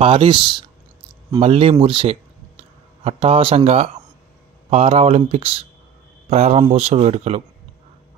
Paris మళ్లీ మురిసే అట్టహాసంగా పారా ఒలింపిక్స్ ప్రారంభోత్సవ వేడుకలు.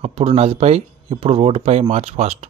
అప్పుడు నదిపై, ఇప్పుడు రోడ్డుపై మార్చ్ పాస్ట్.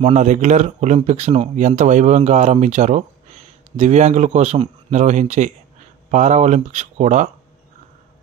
మొన్న రెగ్యులర్ ఒలింపిక్స్ను ఎంత వైభవంగా ఆరంభించారో దివ్యాంగుల కోసం నిర్వహించే పారా ఒలింపిక్స్ కూడా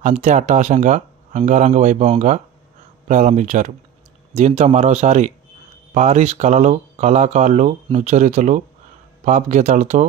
అంతే అట్టహాసంగా, అంగరంగ వైభవంగా ప్రారంభించారు. దీంతో మరోసారి పారిస్ కళలు, కళాకారులు, నృత్యరీతులు, పాప్ గీతాలతో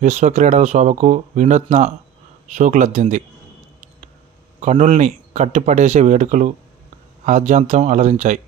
విశ్వ క్రీడల శోభకు వినూత్న సోకులద్దింది. కన్నుల్ని కట్టిపడేసే వేడుకలు ఆద్యంతం అలరించాయి.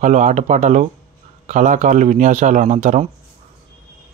పలు ఆటపాటలు, కళాకారుల విన్యాసాల అనంతరం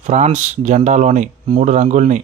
ఫ్రాన్స్ జెండాలోని 3 రంగుల్ని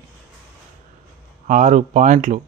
6 పాయింట్లు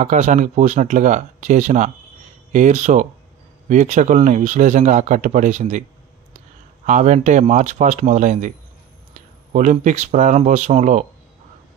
ఆకాశానికి పూసినట్లుగా చేసిన ఎయిర్ షో వీక్షకుల్ని విశేషంగా కట్టిపడేసింది. ఆ వెంటే మార్చ్ పాస్ట్ మొదలైంది. ఒలింపిక్స్ ప్రారంభోత్సవంలో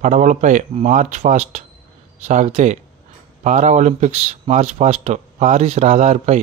పడవలపై మార్చ్ పాస్ట్ సాగితే, పారా ఒలింపిక్స్ మార్చ్ పాస్ట్ పారిస్ రహదారిపై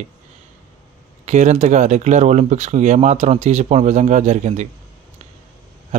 కేరింతగా రెగ్యులర్ ఒలింపిక్స్కు ఏమాత్రం తీసిపోని విధంగా జరిగింది.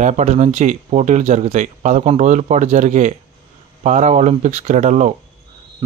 రేపటి నుంచి పోటీలు జరుగుతాయి. 11 రోజుల పాటు జరిగే పారా ఒలింపిక్స్ క్రీడల్లో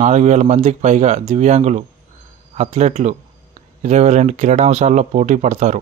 4,000 మందికి పైగా దివ్యాంగులు అథ్లెట్లు 22 క్రీడాంశాల్లో పోటీ పడతారు.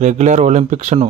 రెగ్యులర్ ఒలింపిక్స్ను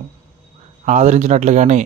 ఆదరించినట్లుగానే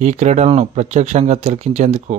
ఈ క్రీడలను ప్రత్యక్షంగా తిలకించేందుకు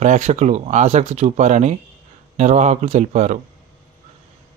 ప్రేక్షకులు ఆసక్తి చూపారని నిర్వాహకులు తెలిపారు.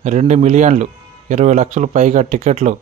2 మిలియన్లు 20 లక్షల పైగా టికెట్లు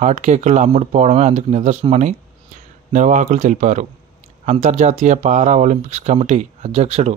హాట్ కేకుల్లో అమ్ముడుపోవడమే అందుకు నిదర్శనమని నిర్వాహకులు తెలిపారు. అంతర్జాతీయ పారా ఒలింపిక్స్ కమిటీ అధ్యక్షుడు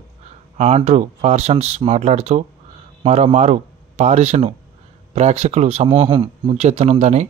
ఆండ్రూ పార్సన్స్ మాట్లాడుతూ, మరోమారు పారిస్ను ప్రేక్షకులు సమూహం ముంచెత్తనుందని,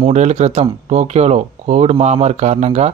3 ఏళ్ల క్రితం టోక్యోలో కోవిడ్ మహమ్మారి కారణంగా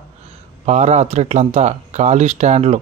పారా అథ్లెట్లంతా ఖాళీ స్టాండ్ల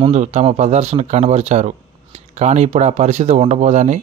ముందు తమ ప్రదర్శన కనబరిచారు. కానీ ఇప్పుడు ఆ పరిస్థితి ఉండబోదని,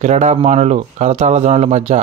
క్రీడాభిమానులు కరతాళ ధ్వనుల మధ్య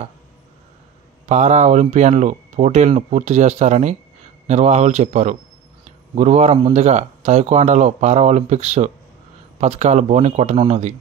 పారా ఒలింపియన్లు పోటీలను పూర్తి చేస్తారని నిర్వాహకులు చెప్పారు. గురువారం ముందుగా తైక్వాండోలో పారా ఒలింపిక్స్ పథకాల బోని కొట్టనున్నది.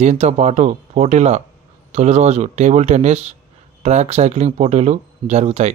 దీంతో పాటు పోటీల తొలి రోజు టేబుల్ టెన్నిస్, ట్రాక్ సైక్లింగ్ పోటీలు జరుగుతాయి.